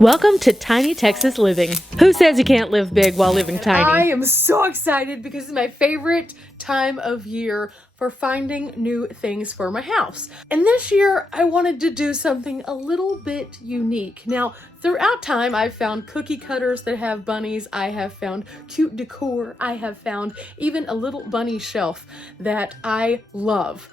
Welcome to Tiny Texas Living. Who says you can't live big while living tiny? I am so excited because it's my favorite time of year for finding new things for my house. And this year, I wanted to do something a little bit unique. Now, throughout time, I've found cookie cutters that have bunnies. I have found cute decor. I have found even a little bunny shelf that I love.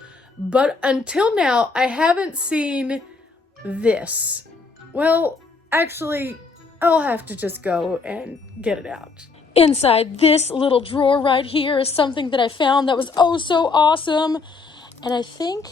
But until now, I haven't seen this. Well, actually, I'll have to just go and get it out. Inside this little drawer right here is something that I found that was oh so awesome. And I think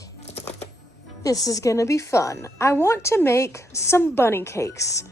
this is gonna be fun. I want to make some bunny cakes.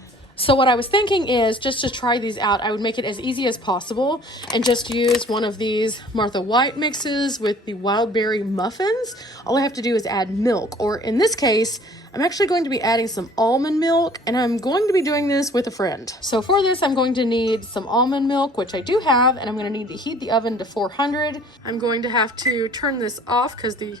So what I was thinking is, just to try these out, I would make it as easy as possible and just use one of these Martha White mixes with the wild berry muffins. All I have to do is add milk, or in this case, I'm actually going to be adding some almond milk, and I'm going to be doing this with a friend. So for this, I'm going to need some almond milk, which I do have, and I'm going to need to heat the oven to 400. I'm going to have to turn this off because the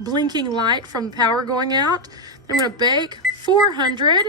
blinking light from the power going out. Then I'm going to bake 400.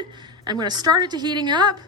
I'm going to start it to heating up.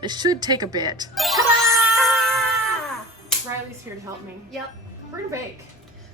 It should take a bit. Ta-da! Riley's here to help me. Yep. We're going to bake.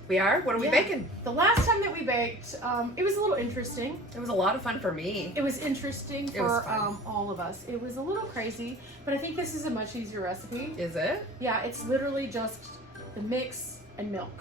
We are? What are we baking? The last time that we baked, it was a little interesting. It was a lot of fun for me. It was interesting for all of us. It was a little crazy, but I think this is a much easier recipe. Is it? Yeah, it's literally just the mix and milk.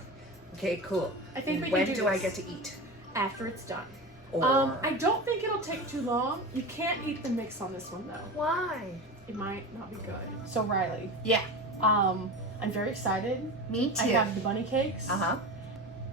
Okay, cool. I think when do do this I get to eat? after it's done. Or... I don't think it'll take too long. You can't eat the mix on this one though. Why? It might not be good. So Riley, Yeah. I'm very excited. Me too. I have the bunny cakes. Uh-huh.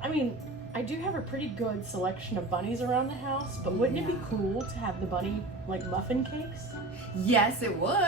I mean, I do have a pretty good selection of bunnies around the house, but wouldn't it be cool to have the bunny, like, muffin cakes? Yes, it would.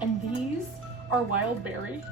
And these are wild berry.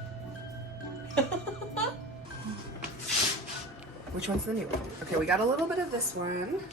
Which one's the new one? Okay, we got a little bit of this one.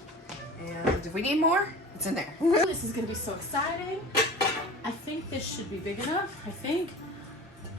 And if we need more, it's in there. This is going to be so exciting. I think this should be big enough.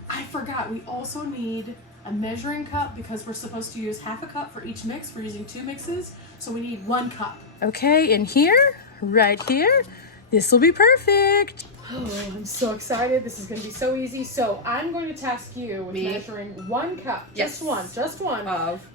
I forgot, we also need a measuring cup because we're supposed to use half a cup for each mix. We're using 2 mixes, so we need 1 cup. Okay, in here, right here, this will be perfect. Oh, I'm so excited. This is going to be so easy. So I'm going to task you with measuring 1 cup, Yes. just one of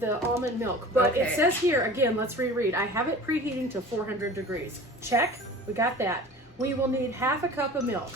the almond milk. But Okay. it says here, again, let's reread. I have it preheating to 400 degrees. Check, we got that. We will need half a cup of milk.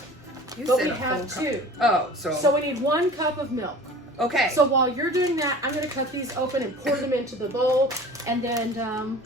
But we have 2. Oh, So we need 1 cup of milk. Okay. So while you're doing that, I'm going to cut these open and pour them into the bowl. And then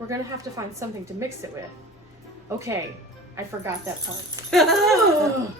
we're going to have to find something to mix it with. Okay, I forgot that part.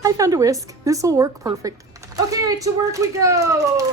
I found a whisk. This will work perfect. Okay, to work we go.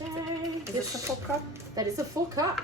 Okay. Is this a full cup? That is a full cup.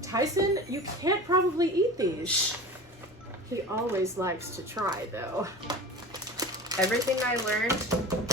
Tyson, you can't probably eat these. He always likes to try, though. Everything I learned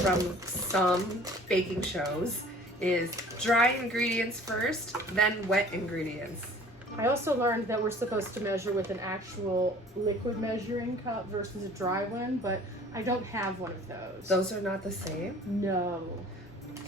from some baking shows is dry ingredients first, then wet ingredients. I also learned that we're supposed to measure with an actual liquid measuring cup versus a dry one, but I don't have one of those. Those are not the same? No.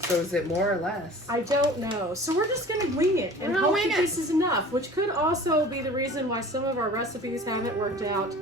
So is it more or less? I don't know. So we're just going to wing it and hope that this is enough, which could also be the reason why some of our recipes haven't worked out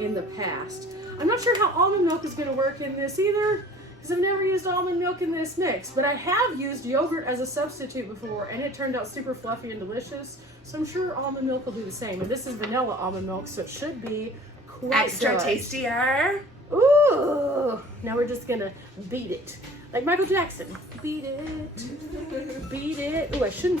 in the past. I'm not sure how almond milk is going to work in this either, because I've never used almond milk in this mix, but I have used yogurt as a substitute before, and it turned out super fluffy and delicious, so I'm sure almond milk will do the same. And this is vanilla almond milk, so it should be quite extra good. tastier. Ooh! Now we're just going to beat it. Like Michael Jackson. Beat it. Beat it. Ooh, I shouldn't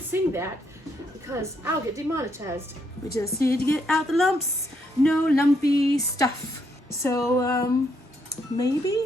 sing that because I'll get demonetized. We just need to get out the lumps. No lumpy stuff. So, maybe?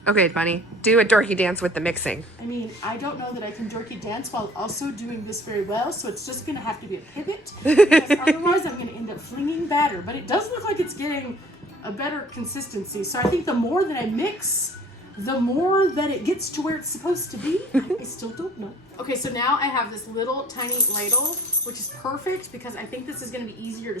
Okay, Bunny, do a dorky dance with the mixing. I mean, I don't know that I can dorky dance while also doing this very well, so it's just going to have to be a pivot, because otherwise I'm going to end up flinging batter. But it does look like it's getting a better consistency, so I think the more that I mix, the more that it gets to where it's supposed to be. I still don't know. Okay, so now I have this little tiny ladle, which is perfect because I think this is going to be easier to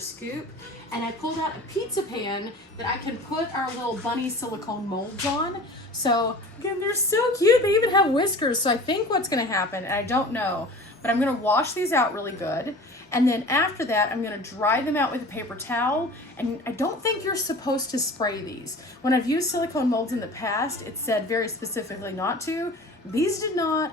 scoop. And I pulled out a pizza pan that I can put our little bunny silicone molds on. So, again, they're so cute. They even have whiskers. So I think what's going to happen, and I don't know, but I'm going to wash these out really good. And then after that, I'm gonna dry them out with a paper towel. And I don't think you're supposed to spray these. When I've used silicone molds in the past, it said very specifically not to. These did not.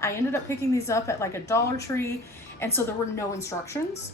I ended up picking these up at like a Dollar Tree, and so there were no instructions.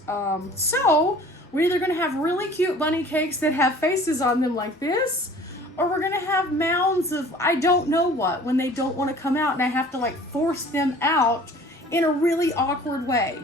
So we're either gonna have really cute bunny cakes that have faces on them like this, or we're gonna have mounds of I don't know what when they don't wanna come out and I have to like force them out in a really awkward way.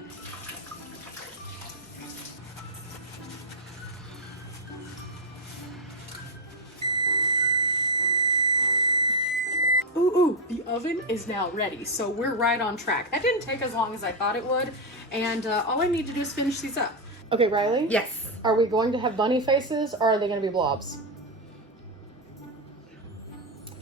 Ooh, the oven is now ready, so we're right on track. That didn't take as long as I thought it would, and all I need to do is finish these up. Okay, Riley? Yes. Are we going to have bunny faces, or are they going to be blobs?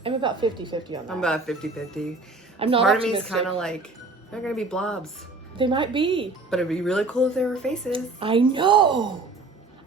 I'm about 50-50 on that. I'm about 50-50. I'm not Part of me is optimistic. kind of like, they're going to be blobs. They might be. But it'd be really cool if they were faces. I know!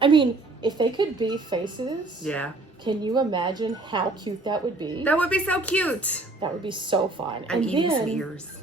I mean, if they could be faces... Yeah. Can you imagine how cute that would be? That would be so cute. That would be so fun. I'm eating some ears.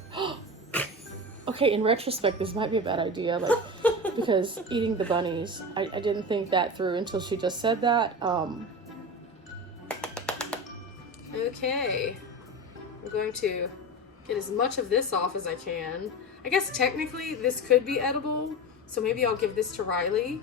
Okay, in retrospect, this might be a bad idea, like, because eating the bunnies, I didn't think that through until she just said that. Okay, I'm going to get as much of this off as I can. I guess technically this could be edible, so maybe I'll give this to Riley.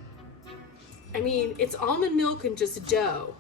I mean, it's almond milk and just dough.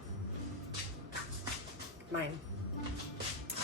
Mine.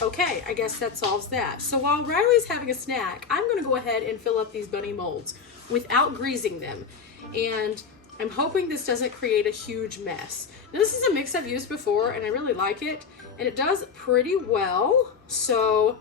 Okay, I guess that solves that. So while Riley's having a snack, I'm going to go ahead and fill up these bunny molds without greasing them. And I'm hoping this doesn't create a huge mess. Now, this is a mix I've used before, and I really like it. And it does pretty well. So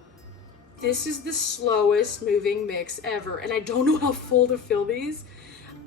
this is the slowest moving mix ever. And I don't know how full to fill these.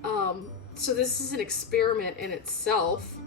So this is an experiment in itself.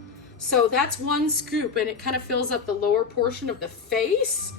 So that's one scoop, and it kind of fills up the lower portion of the face.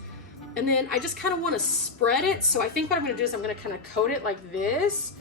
And then I just kind of want to spread it. So I think what I'm going to do is I'm going to kind of coat it like this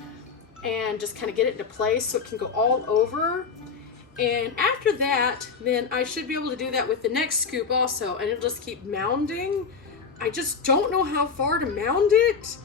and just kind of get it into place so it can go all over. And after that, then I should be able to do that with the next scoop also, and it'll just keep mounding. I just don't know how far to mound it.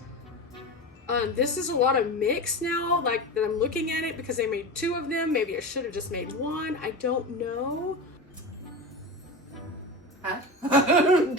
This is a lot of mix now, like that I'm looking at it, because I made 2 of them. Maybe I should have just made 1. I don't know. Huh? I'm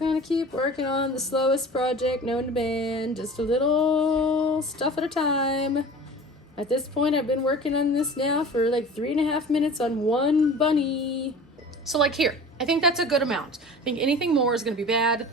gonna keep working on the slowest project known to man, just a little stuff at a time. At this point, I've been working on this now for like 3.5 minutes on one bunny. So like here, I think that's a good amount. I think anything more is gonna be bad.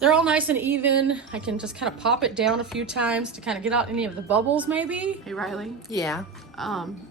They're all nice and even. I can just kind of pop it down a few times to kind of get out any of the bubbles maybe. Hey Riley, Yeah.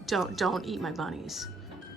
don't eat my bunnies.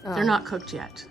Oh. They're not cooked yet.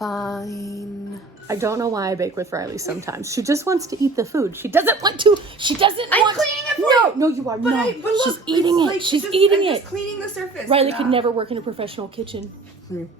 Fine. I don't know why I bake with Riley sometimes. She just wants to eat the food. She doesn't want to. She doesn't I'm want. cleaning it for No, you are not. But look, She's eating it. like, She's just, eating I'm it. just cleaning the surface. Riley could never work in a professional kitchen.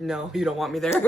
No, you don't want me there.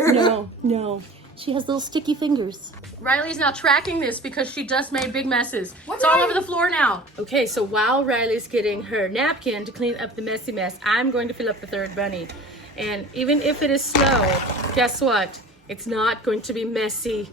No. She has little sticky fingers. Riley's now tracking this because she just made big messes. It's all over the floor now. Okay, so while Riley's getting her napkin to clean up the messy mess, I'm going to fill up the third bunny. And even if it is slow, guess what? It's not going to be messy.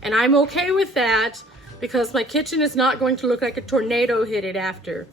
And I'm okay with that because my kitchen is not going to look like a tornado hit it after.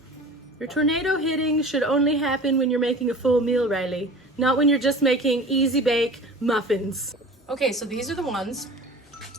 Your tornado hitting should only happen when you're making a full meal, Riley, not when you're just making easy bake muffins. Okay, so these are the ones.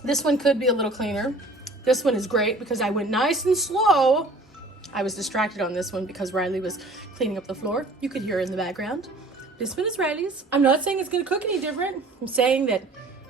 This one could be a little cleaner. This one is great because I went nice and slow. I was distracted on this one because Riley was cleaning up the floor. You could hear her in the background. This one is Riley's. I'm not saying it's gonna cook any different. I'm saying that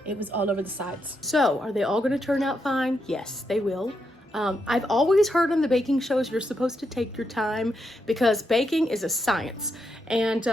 it was all over the sides. So, are they all gonna turn out fine? Yes, they will. I've always heard on the baking shows you're supposed to take your time because baking is a science. And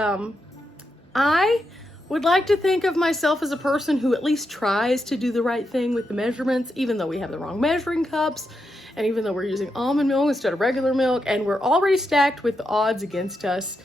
I would like to think of myself as a person who at least tries to do the right thing with the measurements, even though we have the wrong measuring cups, and even though we're using almond milk instead of regular milk, and we're already stacked with the odds against us.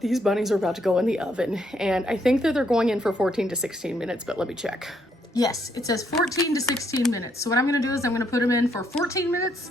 These bunnies are about to go in the oven, and I think that they're going in for 14 to 16 minutes, but let me check. Yes, it says 14 to 16 minutes. So what I'm gonna do is I'm gonna put them in for 14 minutes,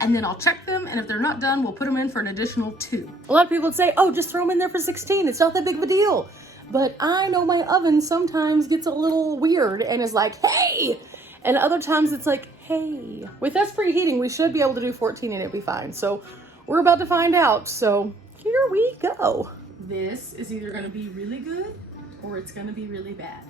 and then I'll check them, and if they're not done, we'll put them in for an additional 2. A lot of people would say, oh, just throw them in there for 16. It's not that big of a deal. But I know my oven sometimes gets a little weird and is like, hey! And other times it's like, hey. With us preheating, we should be able to do 14 and it'll be fine. So we're about to find out. So here we go. This is either gonna be really good or it's gonna be really bad.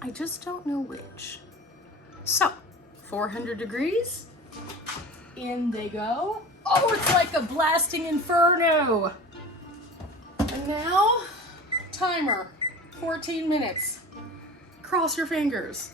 I just don't know which. So, 400 degrees, in they go. Oh, it's like a blasting inferno. And now, timer, 14 minutes. Cross your fingers.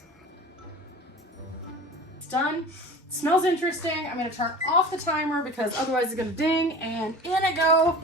It's done. It smells interesting. I'm gonna turn off the timer because otherwise it's gonna ding, and in I go.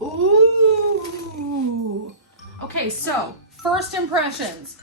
Ooh. Okay, so first impressions.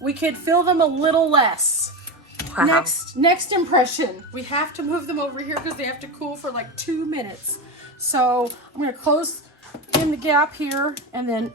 We could fill them a little less. Wow. Next impression. We have to move them over here because they have to cool for like 2 minutes. So I'm gonna close in the gap here, and then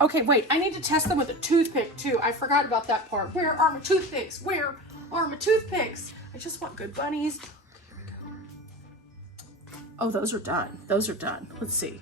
okay, wait, I need to test them with a toothpick too. I forgot about that part. Where are my toothpicks? Where are my toothpicks? I just want good bunnies. Okay, here we go. Oh, those are done. Those are done. Let's see.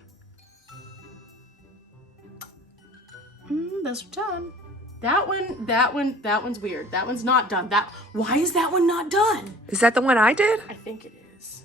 Those are done. That one's weird. That one's not done. Why is that one not done? Is that the one I did? I think it is.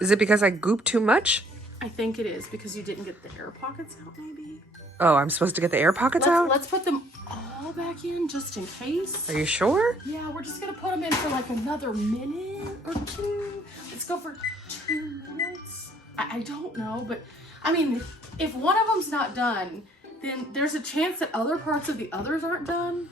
Is it because I gooped too much? I think it is because you didn't get the air pockets out, maybe. Oh, I'm supposed to get the air pockets out? Let's put them all back in just in case. Are you sure? Yeah, we're just gonna put them in for like another minute or two. Let's go for 2 minutes. I don't know, but I mean, if one of them's not done, then there's a chance that other parts of the others aren't done.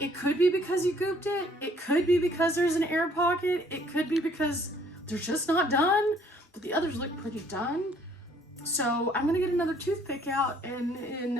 It could be because you gooped it. It could be because there's an air pocket. It could be because they're just not done, but the others look pretty done. So I'm gonna get another toothpick out, and in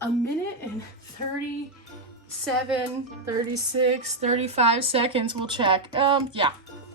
a minute and 37, 36, 35 seconds, we'll check. Yeah.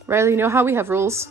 Riley, you know how we have rules?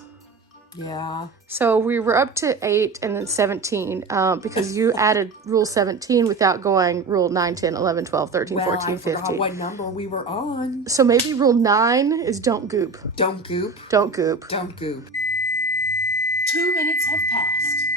Yeah. So we were up to 8 and then 17 because you added rule 17 without going rule 9, 10, 11, 12, 13, 14, 15. I forgot what number we were on. So maybe rule 9 is don't goop. Don't goop. Don't goop. Don't goop. 2 minutes have passed.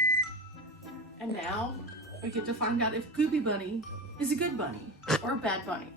And now we get to find out if Goopy Bunny is a good bunny or a bad bunny.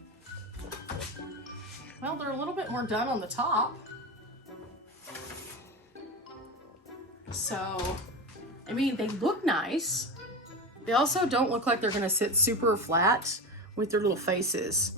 Well, they're a little bit more done on the top. So, I mean, they look nice. They also don't look like they're gonna sit super flat with their little faces.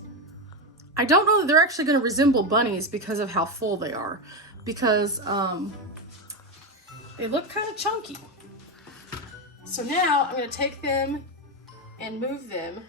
I don't know that they're actually gonna resemble bunnies because of how full they are. Because they look kind of chunky. So now I'm gonna take them and move them.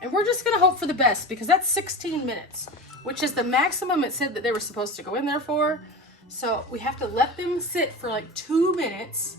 And we're just gonna hope for the best because that's 16 minutes, which is the maximum it said that they were supposed to go in there for. So we have to let them sit for like 2 minutes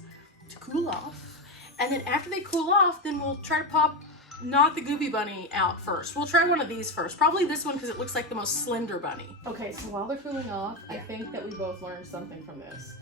to cool off. And then after they cool off, then we'll try to pop not the Goopy Bunny out first. We'll try one of these first. Probably this one because it looks like the most slender bunny. Okay, so while they're cooling off, I think that we both learned something from this.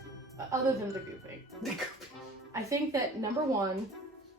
Other than the gooping. I think that number one,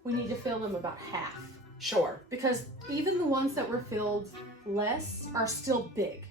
we need to fill them about half. Sure. Because even the ones that were filled less are still big.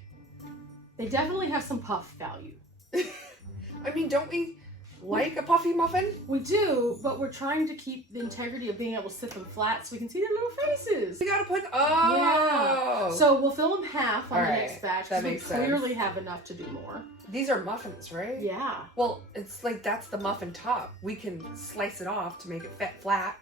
They definitely have some puff value. I mean, don't we like a puffy muffin? We do, but we're trying to keep the integrity of being able to sit them flat so we can see their little faces. We gotta put, oh! Yeah. So we'll fill them half on the Alright, next batch that because we makes sense. clearly have enough to do more. These are muffins, right? Yeah. Well, it's like that's the muffin top. We can slice it off to make it flat.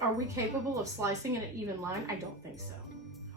Are we capable of slicing in an even line? I don't think so.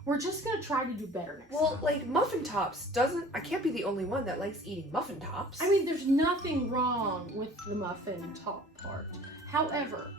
We're just gonna try to do better next time. Well, like muffin tops I can't be the only one that likes eating muffin tops. I mean, there's nothing wrong with the muffin top part. However,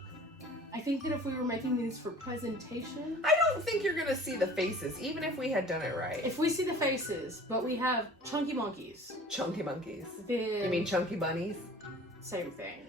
I think that if we were making these for presentation... I don't think you're gonna see the faces, even if we had done it right. If we see the faces, but we have chunky monkeys. Chunky monkeys. Then... You mean chunky bunnies? Same thing.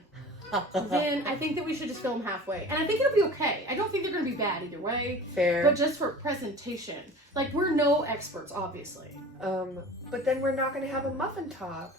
Then I think that we should just fill them halfway. And I think it'll be okay. I don't think they're going to be bad either way. Fair. But just for presentation. Like, we're no experts, obviously. But then we're not going to have a muffin top.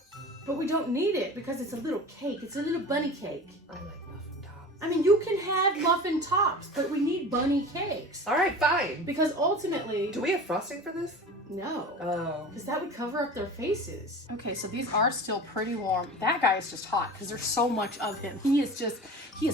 But we don't need it because it's a little cake. It's a little bunny cake. I like muffin tops. I mean, you can have muffin tops, but we need bunny cakes. All right, fine. Because ultimately... Do we have frosting for this? No. Oh. Because that would cover up their faces. Okay, so these are still pretty warm. That guy is just hot because there's so much of him. He is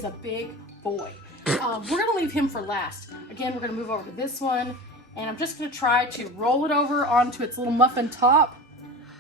a big boy. We're gonna leave him for last. Again, we're gonna move over to this one. And I'm just gonna try to roll it over onto its little muffin top.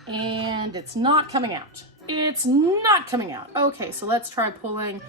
And it's not coming out. it's not coming out. Okay, so let's try pulling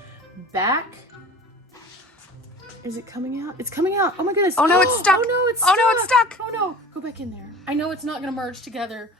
back. Is it coming out? It's coming out. Oh my goodness. Oh no, it's stuck. Oh no, it's Oh stuck. no, it's stuck. Oh no, go back in there. I know it's not gonna merge together.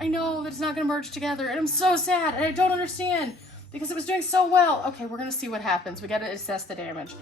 I know that it's not gonna merge together, and I'm so sad, and I don't understand because it was doing so well. Okay, we're gonna see what happens. We gotta assess the damage.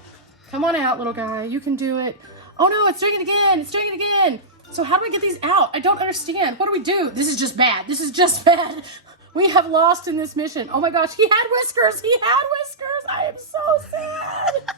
Come on out, little guy. You can do it. Oh no, it's doing it again. It's doing it again. So how do I get these out? I don't understand. What do we do? This is just bad. This is just bad. We have lost in this mission. Oh my gosh, he had whiskers. He had whiskers. I am so sad.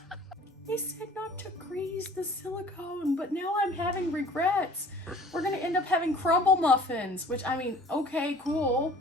They said not to grease the silicone, but now I'm having regrets. We're gonna end up having crumble muffins, which I mean, okay, cool,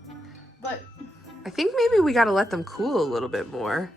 but I think maybe we gotta let them cool a little bit more.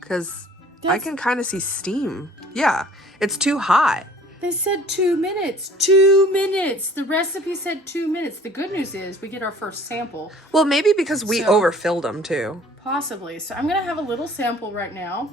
Cause I can kind of see steam. Yeah, it's too hot. they said 2 minutes. 2 minutes. The recipe said 2 minutes. The good news is we get our first sample. Well, maybe because we overfilled them too. Possibly. So I'm gonna have a little sample right now.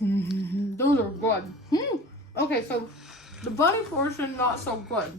Those are good. Okay, so the bunny portion not so good.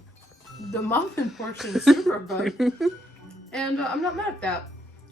The muffin portion is super good, and I'm not mad at that.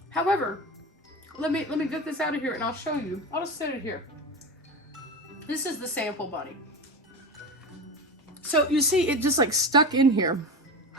However, let me get this out of here, and I'll show you. I'll just set it here. This is the sample bunny. So you see, it just like stuck in here,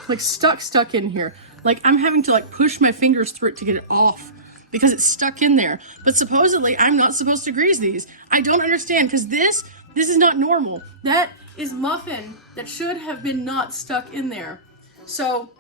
like stuck in here. Like I'm having to like push my fingers through it to get it off, because it's stuck in there. But supposedly I'm not supposed to grease these. I don't understand, because this is not normal. That is muffin that should have been not stuck in there. So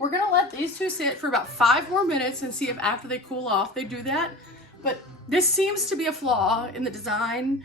we're gonna let these two sit for about 5 more minutes and see if after they cool off they do that. But this seems to be a flaw in the design,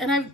and I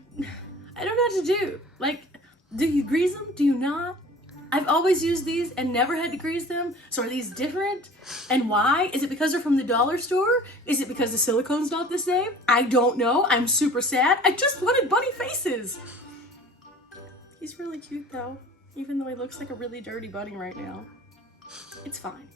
don't know what to do. Like, do you grease them? Do you not? I've always used these and never had to grease them. So are these different? And why? Is it because they're from the dollar store? Is it because the silicone's not the same? I don't know. I'm super sad. I just wanted bunny faces. He's really cute though, even though he looks like a really dirty bunny right now. It's fine.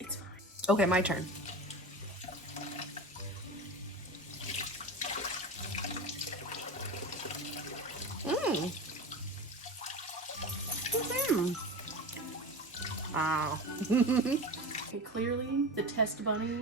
It's fine. Okay, my turn. Wow. Okay, clearly the test bunny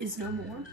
is no more,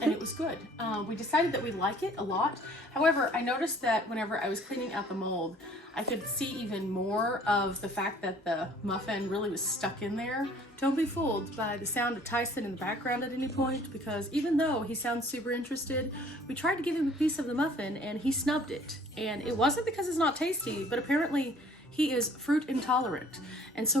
and it was good. We decided that we like it a lot. However, I noticed that whenever I was cleaning out the mold, I could see even more of the fact that the muffin really was stuck in there. Don't be fooled by the sound of Tyson in the background at any point, because even though he sounds super interested, we tried to give him a piece of the muffin and he snubbed it. And it wasn't because it's not tasty, but apparently he is fruit intolerant. And so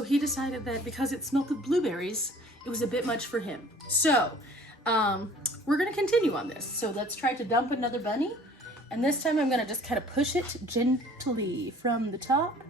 he decided that because it smelled of blueberries, it was a bit much for him. So we're gonna continue on this. So let's try to dump another bunny. And this time I'm gonna just kind of push it gently from the top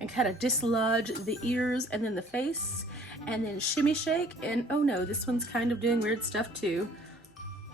and kind of dislodge the ears and then the face, and then shimmy shake. And oh no, this one's kind of doing weird stuff too.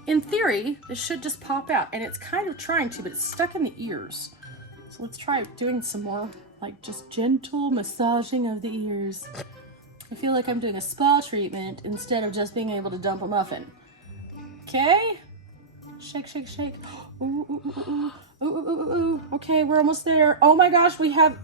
In theory, this should just pop out, and it's kind of trying to, but it's stuck in the ears. So let's try doing some more like just gentle massaging of the ears. I feel like I'm doing a spa treatment instead of just being able to dump a muffin. Okay? Shake, shake, shake. Ooh, ooh, ooh, ooh, ooh, ooh, ooh, ooh. Okay, we're almost there. Oh my gosh, we have,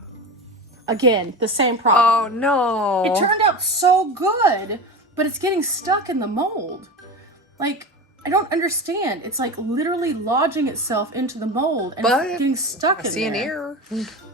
again, the same problem. Oh no. It turned out so good, but it's getting stuck in the mold. Like, I don't understand. It's like literally lodging itself into the mold and it's getting stuck in there. I see an ear.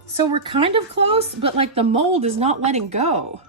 So we're kind of close, but like the mold is not letting go.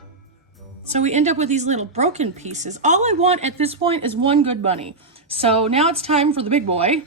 So we end up with these little broken pieces. All I want at this point is one good bunny. So now it's time for the big boy.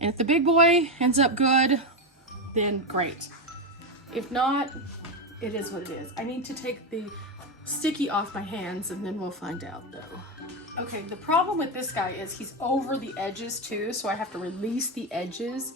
And if the big boy ends up good, then great. If not, it is what it is. I need to take the sticky off my hands and then we'll find out though. Okay, the problem with this guy is he's over the edges too, so I have to release the edges.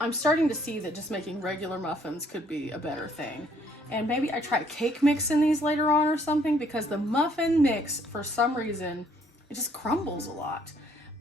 I'm starting to see that just making regular muffins could be a better thing. And maybe I try a cake mix in these later on or something, because the muffin mix, for some reason, it just crumbles a lot.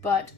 But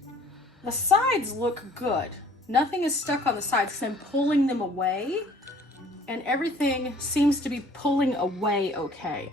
the sides look good. Nothing is stuck on the sides because I'm pulling them away, and everything seems to be pulling away okay.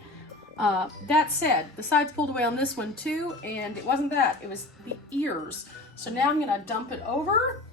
That said, the sides pulled away on this one too, and it wasn't that, it was the ears. So now I'm gonna dump it over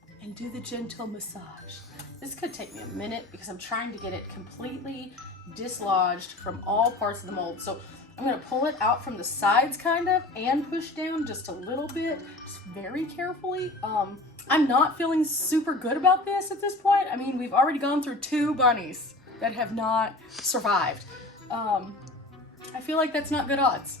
and do the gentle massage. This could take me a minute because I'm trying to get it completely dislodged from all parts of the mold. So I'm gonna pull it out from the sides kind of and push down just a little bit, just very carefully. I'm not feeling super good about this at this point. I mean, we've already gone through 2 bunnies that have not survived. I feel like that's not good odds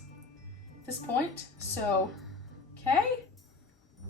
at this point. So, okay.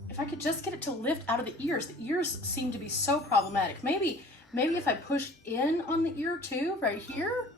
If I could just get it to lift out of the ears seem to be so problematic. Maybe if I push in on the ear too, right here.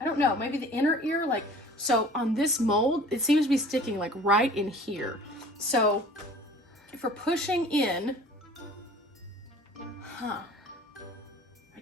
I don't know, maybe the inner ear, like, so on this mold, it seems to be sticking like right in here. So if we're pushing in, I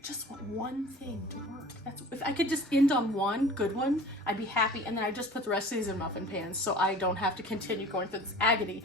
just want one thing to work. If I could just end on one good one, I'd be happy. And then I just put the rest of these in muffin pans so I don't have to continue going through this agony.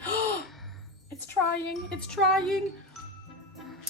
It's trying, it's trying.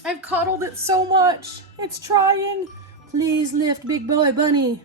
I've coddled it so much. It's trying. Please lift, big boy bunny.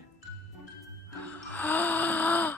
Oh!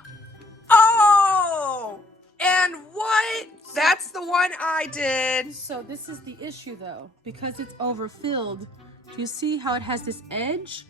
And what? That's the one I did. So this is the issue though, because it's overfilled. Do you see how it has this edge?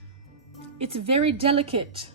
It's very delicate,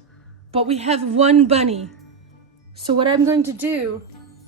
but we have one bunny. So what I'm going to do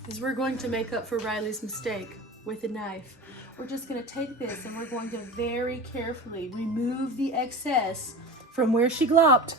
is we're going to make up for Riley's mistake with a knife. We're just gonna take this and we're going to very carefully remove the excess from where she glopped.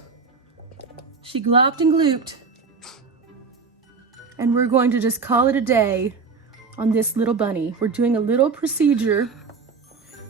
She glopped and glooped. And we're going to just call it a day on this little bunny. We're doing a little procedure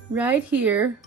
right here.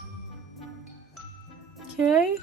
Okay.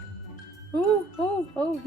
Oh.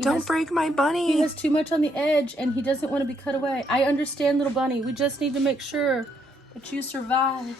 Don't break my bunny. He has too much on the edge and he doesn't want to be cut away. I understand, little bunny. We just need to make sure that you survive.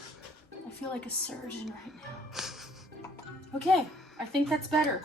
I feel like a surgeon right now. Okay, I think that's better.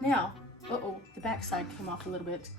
Now, the backside came off a little bit.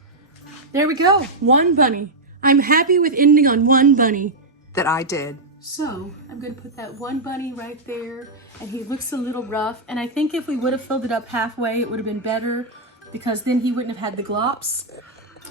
There we go, 1 bunny. I'm happy with ending on 1 bunny. That I did. So I'm gonna put that 1 bunny right there, and he looks a little rough. And I think if we would have filled it up halfway, it would have been better because then he wouldn't have had the glops.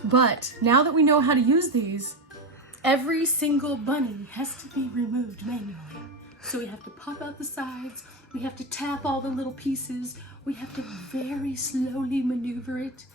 But now that we know how to use these, every single bunny has to be removed manually. So we have to pop out the sides, we have to tap all the little pieces, we have to very slowly maneuver it,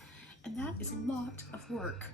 and that is a lot of work.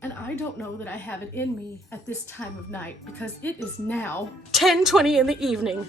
And I don't know that I have it in me at this time of night because it is now 10:20 in the evening.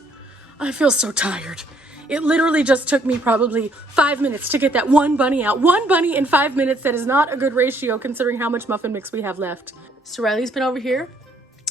I feel so tired. It literally just took me probably 5 minutes to get that 1 bunny out. 1 bunny in 5 minutes, that is not a good ratio considering how much muffin mix we have left. So Riley's been over here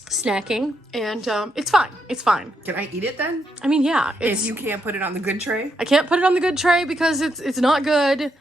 snacking and it's fine, it's fine. Can I eat it then? I mean, yeah. If you can't put it on the good tray? I can't put it on the good tray because it's not good.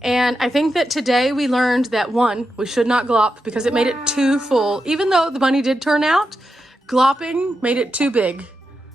And I think that today we learned that 1, we should not glop because it made it too full. Even though the bunny did turn out, glopping made it too big.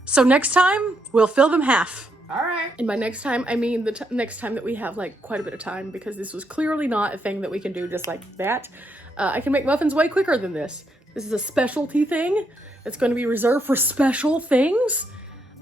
So next time, we'll fill them half. All right. And by next time, I mean the next time that we have like quite a bit of time because this was clearly not a thing that we can do just like that. I can make muffins way quicker than this. This is a specialty thing. It's going to be reserved for special things.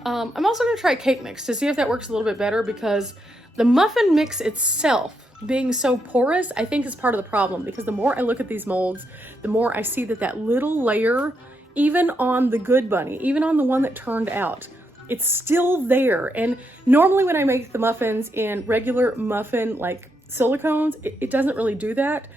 I'm also going to try cake mix to see if that works a little bit better because the muffin mix itself being so porous, I think is part of the problem because the more I look at these molds, the more I see that little layer, even on the good bunny, even on the one that turned out, it's still there. And normally when I make the muffins in regular muffin like silicones, it doesn't really do that.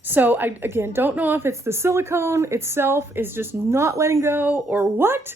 So I, again, don't know if it's the silicone itself is just not letting go or what,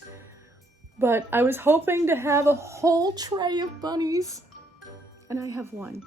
but I was hoping to have a whole tray of bunnies and I have 1.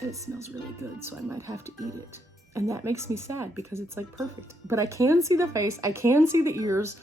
And it smells really good, so I might have to eat it. And that makes me sad because it's like perfect. But I can see the face, I can see the ears,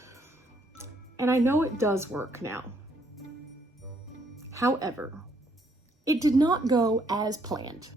and I know it does work now. However, it did not go as planned.